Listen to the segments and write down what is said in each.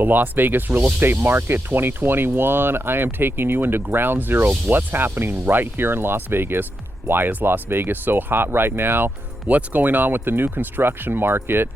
The Las Vegas real estate market 2021, I am taking you into ground zero of what's happening right here in Las Vegas. Why is Las Vegas so hot right now? What's going on with the new construction market?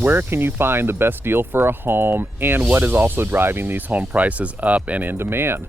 Where can you find the best deal for a home? And what is also driving these home prices up and in demand?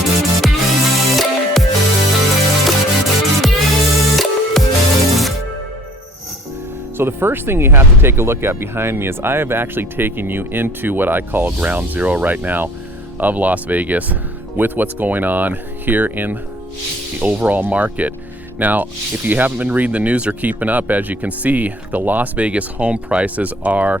So the first thing you have to take a look at behind me is I have actually taken you into what I call ground zero right now of Las Vegas with what's going on here in the overall market. Now, if you haven't been reading the news or keeping up, as you can see, the Las Vegas home prices are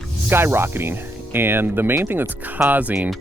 skyrocketing. And the main thing that's causing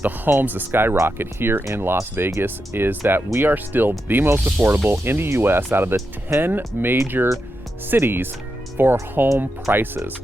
the homes to skyrocket here in Las Vegas is that we are still the most affordable in the US out of the 10 major cities for home prices.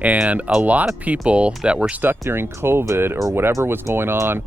And a lot of people that were stuck during COVID or whatever was going on,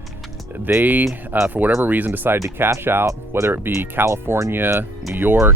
they, for whatever reason, decided to cash out, whether it be California, New York,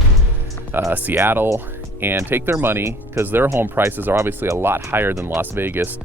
Seattle, and take their money, because their home prices are obviously a lot higher than Las Vegas.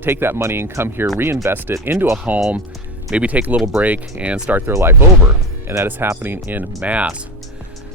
Take that money and come here, reinvest it into a home, maybe take a little break and start their life over. And that is happening in mass.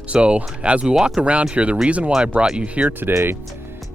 So as we walk around here, the reason why I brought you here today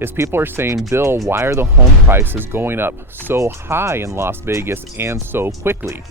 is people are saying, Bill, why are the home prices going up so high in Las Vegas and so quickly?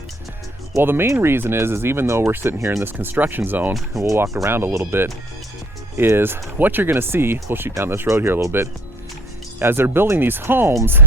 Well, the main reason is even though we're sitting here in this construction zone, and we'll walk around a little bit, is what you're gonna see, we'll shoot down this road here a little bit, as they're building these homes,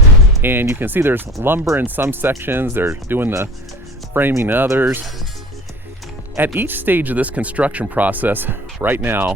and you can see there's lumber in some sections, they're doing the framing in others. At each stage of this construction process right now,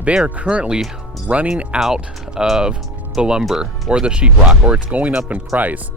they are currently running out of the lumber or the sheetrock, or it's going up in price,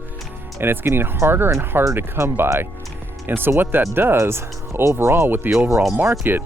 and it's getting harder and harder to come by. And so what that does overall with the overall market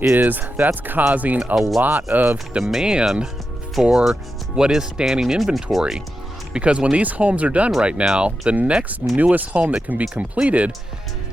is that's causing a lot of demand for what is standing inventory. Because when these homes are done right now, the next newest home that can be completed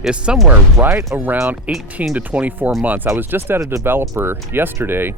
is somewhere right around 18 to 24 months. I was just at a developer yesterday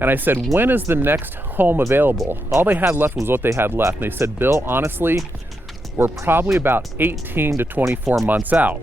and I said, when is the next home available? All they had left was what they had left. And they said, Bill, honestly, we're probably about 18 to 24 months out.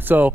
So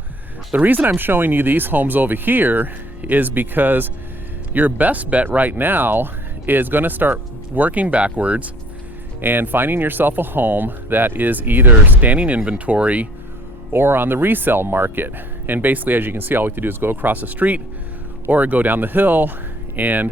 the reason I'm showing you these homes over here is because your best bet right now is gonna start working backwards and finding yourself a home that is either standing inventory or on the resale market. And basically, as you can see, all we have to do is go across the street or go down the hill, and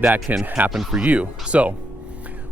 that can happen for you. So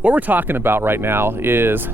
what we're talking about right now is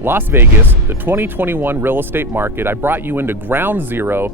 Las Vegas, the 2021 real estate market. I brought you into ground zero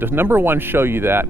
to number one, show you that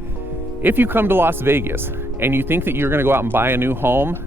if you come to Las Vegas and you think that you're gonna go out and buy a new home,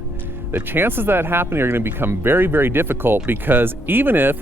the chances of that happening are gonna become very, very difficult, because even if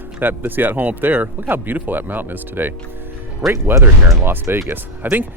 see that home up there, look how beautiful that mountain is today. Great weather here in Las Vegas. I think,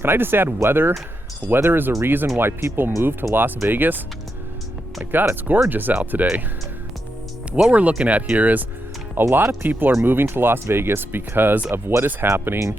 can I just add weather? Weather is a reason why people move to Las Vegas. My God, it's gorgeous out today. What we're looking at here is a lot of people are moving to Las Vegas because of what is happening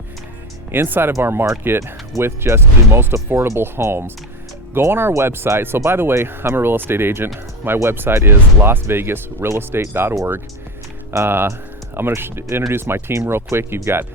inside of our market with just the most affordable homes. Go on our website. So by the way, I'm a real estate agent. My website is LasVegasRealEstate.org. I'm gonna introduce my team real quick. You've got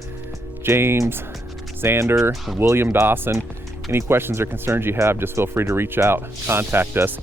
James, Xander, and William Dawson. Any questions or concerns you have, just feel free to reach out, contact us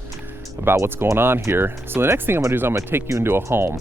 about what's going on here. So the next thing I'm gonna do is I'm gonna take you into a home.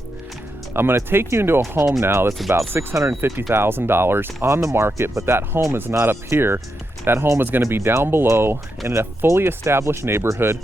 I'm gonna take you into a home now that's about $650,000 on the market, but that home is not up here. That home is gonna be down below in a fully established neighborhood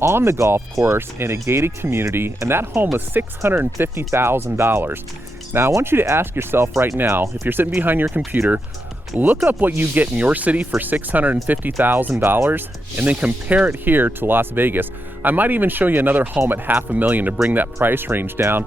on the golf course in a gated community, and that home is $650,000. Now I want you to ask yourself right now, if you're sitting behind your computer, look up what you get in your city for $650,000 and then compare it here to Las Vegas. I might even show you another home at $500,000 to bring that price range down.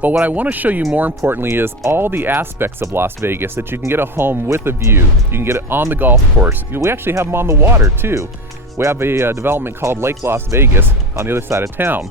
But what I want to show you more importantly is all the aspects of Las Vegas, that you can get a home with a view. You can get it on the golf course. We actually have them on the water too. We have a development called Lic Las Vegas on the other side of town.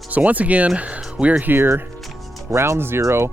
So once again, we are here, ground zero,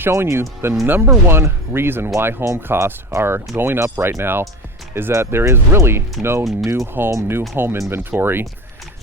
showing you the #1 reason why home costs are going up right now is that there is really no new home inventory.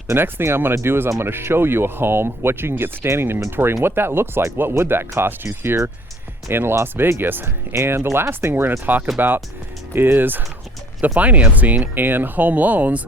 The next thing I'm gonna do is I'm gonna show you a home, what you can get standing inventory and what that looks like. What would that cost you here in Las Vegas? And the last thing we're gonna talk about is the financing and home loans.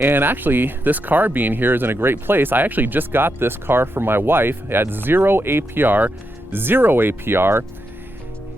And actually, this car being here is in a great place. I actually just got this car for my wife at 0 APR.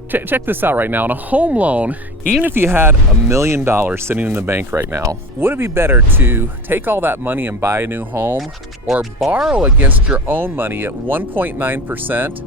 Check this out right now. On a home loan, even if you had $1 million sitting in the bank right now, would it be better to take all that money and buy a new home, or borrow against your own money at 1.9%,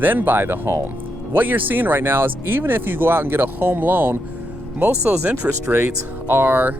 then buy the home? What you're seeing right now is even if you go out and get a home loan, most of those interest rates are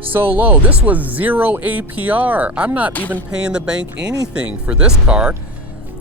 so low. This was 0 APR. I'm not even paying the bank anything for this car.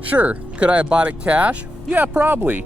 Sure, could I have bought it cash? Yeah, probably.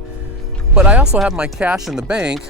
But I also have my cash in the bank,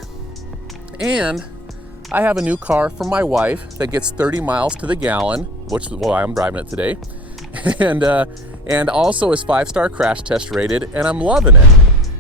and I have a new car for my wife that gets 30 miles to the gallon, which is why I'm driving it today, and also is 5-star crash test rated, and I'm loving it.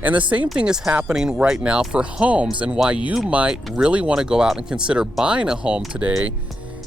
And the same thing is happening right now for homes, and why you might really want to go out and consider buying a home today.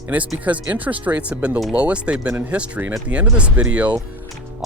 And it's because interest rates have been the lowest they've been in history. And at the end of this video,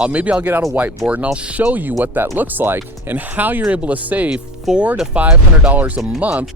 maybe I'll get out a whiteboard and I'll show you what that looks like and how you're able to save $400 to $500 a month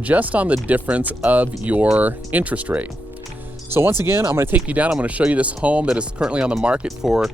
just on the difference of your interest rate. So once again, I'm going to take you down. I'm going to show you this home that is currently on the market for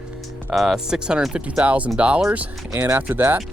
$650,000. And after that,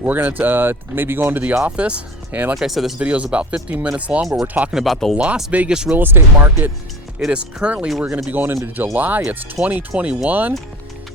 we're going to maybe go into the office. And like I said, this video is about 15 minutes long, but we're talking about the Las Vegas real estate market. It is currently, we're going to be going into July. It's 2021.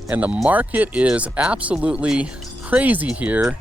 And the market is absolutely crazy here.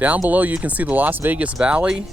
Down below, you can see the Las Vegas Valley.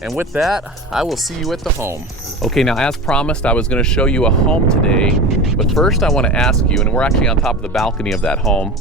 And with that, I will see you at the home. Okay, now as promised, I was gonna show you a home today, but first I wanna ask you, and we're actually on top of the balcony of that home,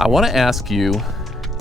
I wanna ask you,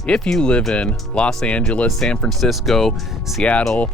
if you live in Los Angeles, San Francisco, Seattle,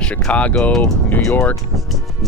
Chicago, New York,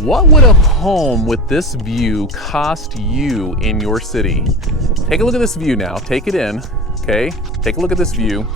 what would a home with this view cost you in your city? Take a look at this view now, take it in, okay? Take a look at this view.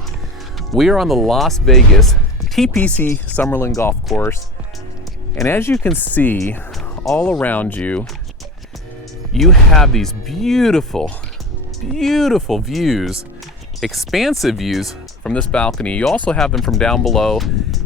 We are on the Las Vegas TPC Summerlin Golf Course. And as you can see all around you, you have these beautiful, beautiful views, expansive views from this balcony. You also have them from down below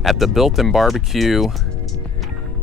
at the built-in barbecue,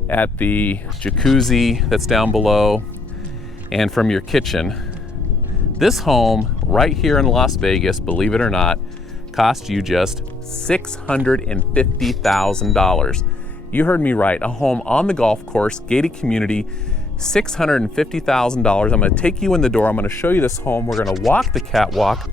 at the jacuzzi that's down below, and from your kitchen. This home right here in Las Vegas, believe it or not, cost you just $650,000. You heard me right, a home on the golf course, gated community, $650,000. I'm gonna take you in the door, I'm gonna show you this home. We're gonna walk the catwalk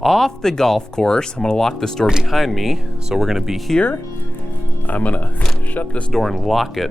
off the golf course. I'm gonna lock this door behind me. So we're gonna be here. I'm gonna shut this door and lock it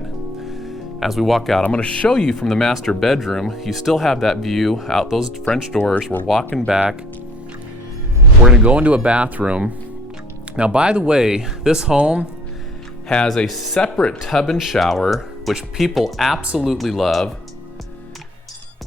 as we walk out. I'm gonna show you from the master bedroom. You still have that view out those French doors. We're walking back. We're gonna go into a bathroom. Now, by the way, this home has a separate tub and shower, which people absolutely love,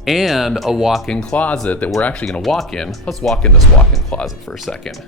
and a walk-in closet that we're actually gonna walk in. Let's walk in this walk-in closet for a second.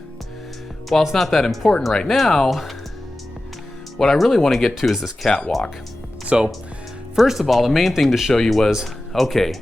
While it's not that important right now, what I really wanna get to is this catwalk. So, first of all, the main thing to show you was, okay,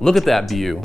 look at that view.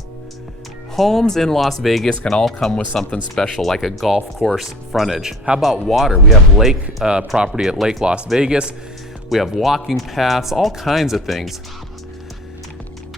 Homes in Las Vegas can all come with something special, like a golf course frontage. How about water? We have lake property at Lake Las Vegas. We have walking paths, all kinds of things.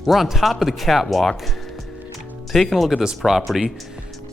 We're on top of the catwalk, taking a look at this property.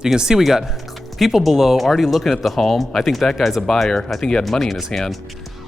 You can see we got people below already looking at the home. I think that guy's a buyer. I think he had money in his hand.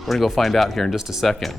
We're gonna go find out here in just a second.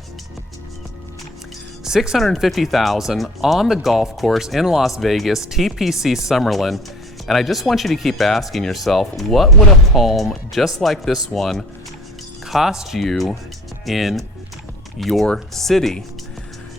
$650,000 on the golf course in Las Vegas, TPC Summerlin. And I just want you to keep asking yourself, what would a home just like this one cost you in your city?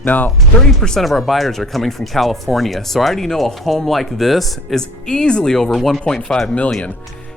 Now, 30% of our buyers are coming from California, so I already know a home like this is easily over 1.5 million.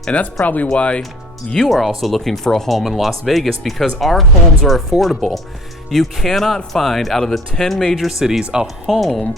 And that's probably why you are also looking for a home in Las Vegas, because our homes are affordable. You cannot find out of the 10 major cities a home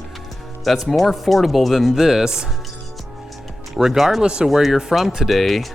that's more affordable than this, regardless of where you're from today,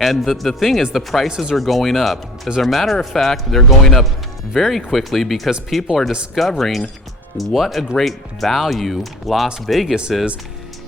And the thing is, the prices are going up. As a matter of fact, they're going up very quickly because people are discovering what a great value Las Vegas is,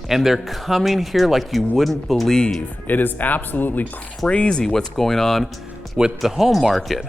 and they're coming here like you wouldn't believe. It is absolutely crazy what's going on with the home market.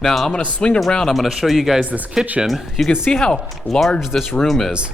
Now I'm gonna swing around, I'm gonna show you guys this kitchen. You can see how large this room is.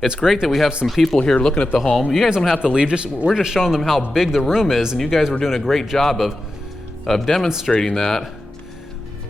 It's great that we have some people here looking at the home. You guys don't have to leave, we're just showing them how big the room is, and you guys were doing a great job of demonstrating that.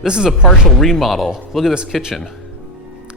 This is a partial remodel. Look at this kitchen.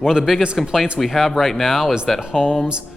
One of the biggest complaints we have right now is that homes,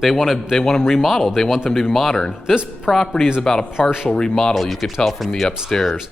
they want them remodeled. They want them to be modern. This property is about a partial remodel, you could tell from the upstairs.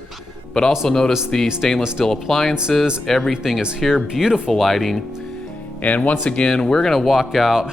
But also notice the stainless steel appliances. Everything is here, beautiful lighting. And once again, we're gonna walk out.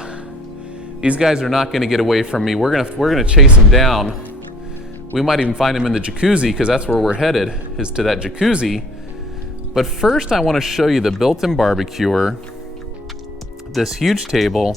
These guys are not gonna get away from me. We're gonna chase them down. We might even find them in the jacuzzi, because that's where we're headed, is to that jacuzzi. But first I wanna show you the built-in barbecuer, this huge table,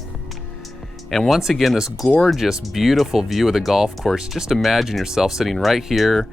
and once again, this gorgeous, beautiful view of the golf course. Just imagine yourself sitting right here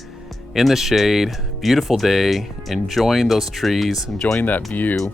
in the shade, beautiful day, enjoying those trees, enjoying that view.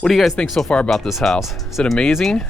What do you guys think so far about this house? Is it amazing? Do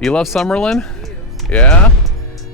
you love Summerlin? Yeah?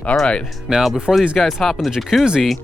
All right, now before these guys hop in the jacuzzi,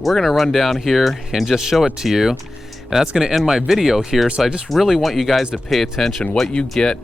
we're gonna run down here and just show it to you. And that's gonna end my video here, so I just really want you guys to pay attention. What you get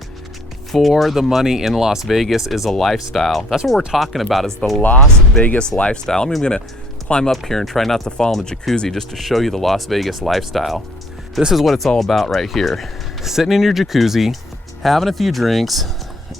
for the money in Las Vegas is a lifestyle. That's what we're talking about, is the Las Vegas lifestyle. I'm even gonna climb up here and try not to fall in the jacuzzi just to show you the Las Vegas lifestyle. This is what it's all about right here. Sitting in your jacuzzi, having a few drinks,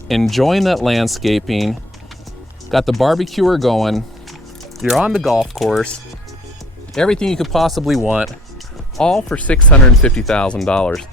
enjoying that landscaping, got the barbecuer going, you're on the golf course, everything you could possibly want, all for $650,000.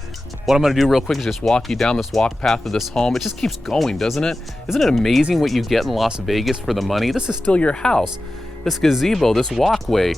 What I'm gonna do real quick is just walk you down this walk path of this home. It just keeps going, doesn't it? Isn't it amazing what you get in Las Vegas for the money? This is still your house. This gazebo, this walkway,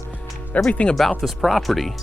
everything about this property.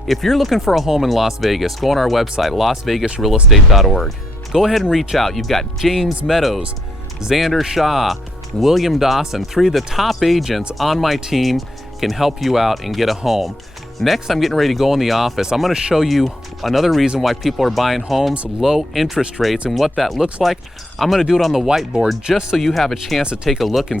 If you're looking for a home in Las Vegas, go on our website, LasVegasRealEstate.org. Go ahead and reach out. You've got James Meadows, Xander Shaw, William Dawson, 3 of the top agents on my team can help you out and get a home. Next, I'm getting ready to go in the office. I'm gonna show you another reason why people are buying homes, low interest rates, and what that looks like. I'm gonna do it on the whiteboard just so you have a chance to take a look and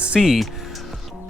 see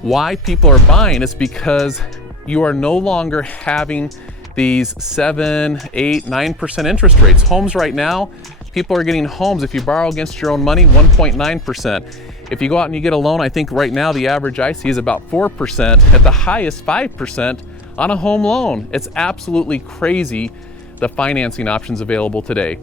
why people are buying. It's because you are no longer having these 7, 8, 9% interest rates. Homes right now, people are getting homes, if you borrow against your own money, 1.9%. If you go out and you get a loan, I think right now the average I see is about 4%, at the highest 5%. On a home loan. It's absolutely crazy, the financing options available today.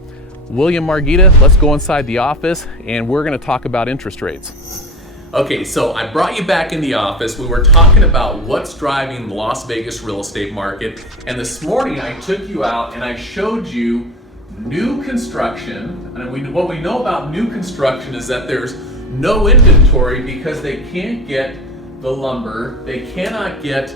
William, Margita, let's go inside the office and we're gonna talk about interest rates. Okay, so I brought you back in the office. We were talking about what's driving the Las Vegas real estate market. And this morning I took you out and I showed you new construction. And what we know about new construction is that there's no inventory because they can't get the lumber, they cannot get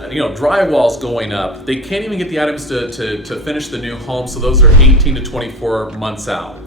drywalls going up, they can't even get the items to finish the new home, so those are 18 to 24 months out.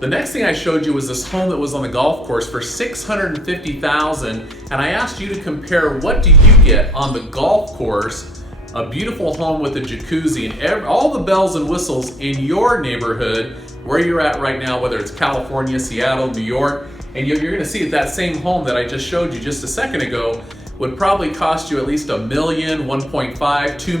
The next thing I showed you was this home that was on the golf course for $650,000, and I asked you to compare what do you get on the golf course, a beautiful home with a jacuzzi and all the bells and whistles in your neighborhood, where you're at right now, whether it's California, Seattle, New York, and you're gonna see that same home that I just showed you just a second ago would probably cost you at least $1 million, 1.5, $2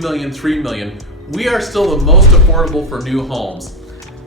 million, $3 million. We are still the most affordable for new homes.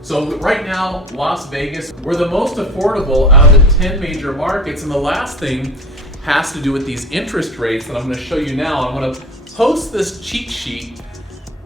So right now, Las Vegas, we're the most affordable out of the 10 major markets. And the last thing has to do with these interest rates that I'm gonna show you now. I'm gonna post this cheat sheet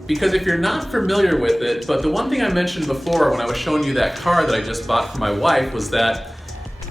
because if you're not familiar with it, but the one thing I mentioned before when I was showing you that car that I just bought for my wife was that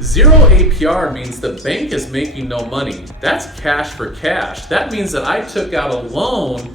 zero APR means the bank is making no money. That's cash for cash. That means that I took out a loan,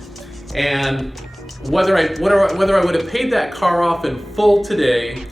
and whether I would have paid that car off in full today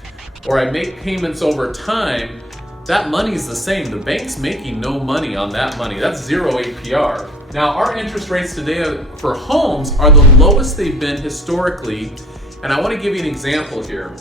or I make payments over time, that money's the same. The bank's making no money on that money. That's zero APR. Now, our interest rates today for homes are the lowest they've been historically, and I want to give you an example here.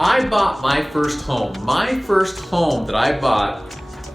I bought my first home. My first home that I bought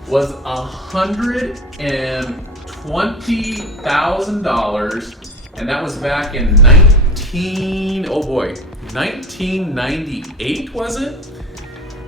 was $120,000. $20,000, and that was back in 1998, was it?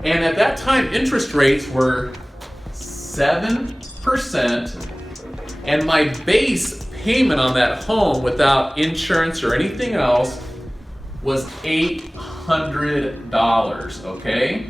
And at that time, interest rates were 7%, and my base payment on that home without insurance or anything else was $800, okay?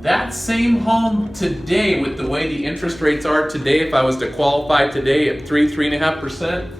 That same home today, with the way the interest rates are today, if I was to qualify today at 3.5%,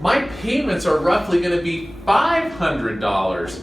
my payments are roughly going to be $500.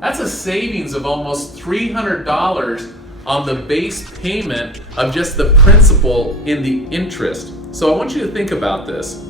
That's a savings of almost $300 on the base payment of just the principal in the interest. So I want you to think about this.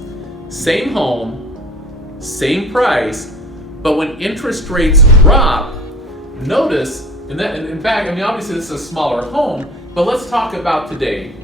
Same home, same price, but when interest rates drop, notice, and in fact, I mean, obviously this is a smaller home, but let's talk about today.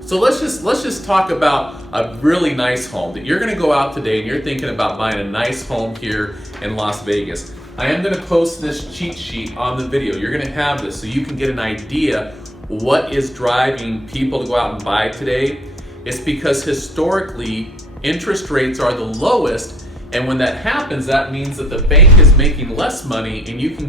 So let's just talk about a really nice home that you're going to go out today and you're thinking about buying a nice home here in Las Vegas. I am going to post this cheat sheet on the video. You're going to have this so you can get an idea what is driving people to go out and buy today. It's because historically interest rates are the lowest, and when that happens, that means that the bank is making less money and you can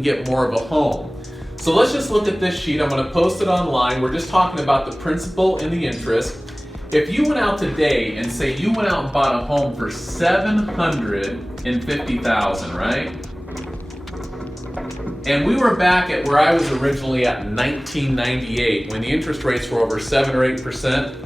get more of a home. So let's just look at this sheet. I'm going to post it online. We're just talking about the principal and the interest. If you went out today and say you went out and bought a home for $750,000, right? And we were back at where I was originally at 1998 when the interest rates were over 7 or 8%.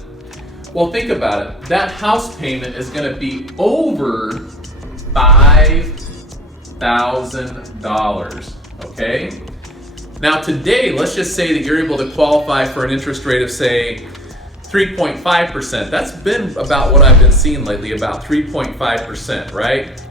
Well, think about it. That house payment is going to be over $5,000, okay? Now today, let's just say that you're able to qualify for an interest rate of, say, 3.5%. That's been about what I've been seeing lately, about 3.5%, right?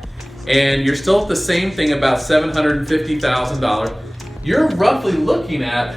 And you're still at the same thing, about $750,000. You're roughly looking at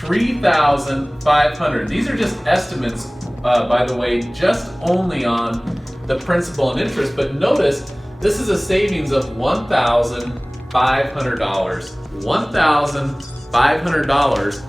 $3,500. These are just estimates, by the way, just only on the principal and interest. But notice, this is a savings of $1,500. $1,500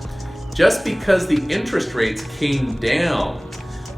just because the interest rates came down.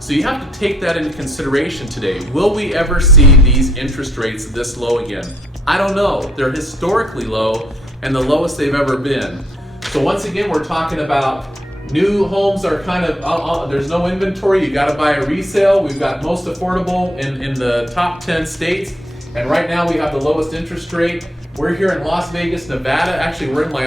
So you have to take that into consideration today. Will we ever see these interest rates this low again? I don't know. They're historically low and the lowest they've ever been. So once again, we're talking about new homes are kind of, there's no inventory. You got to buy a resale. We've got most affordable in the top 10 states. And right now we have the lowest interest rate. We're here in Las Vegas, Nevada. Actually, we're in my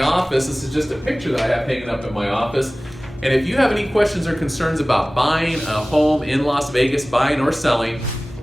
office. This is just a picture that I have hanging up in my office. And if you have any questions or concerns about buying a home in Las Vegas, buying or selling,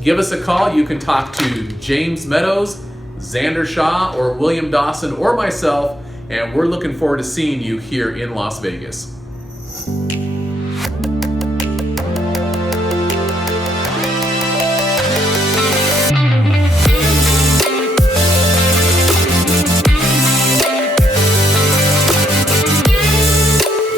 give us a call. You can talk to James Meadows, Xander Shaw, or William Dawson, or myself, and we're looking forward to seeing you here in Las Vegas.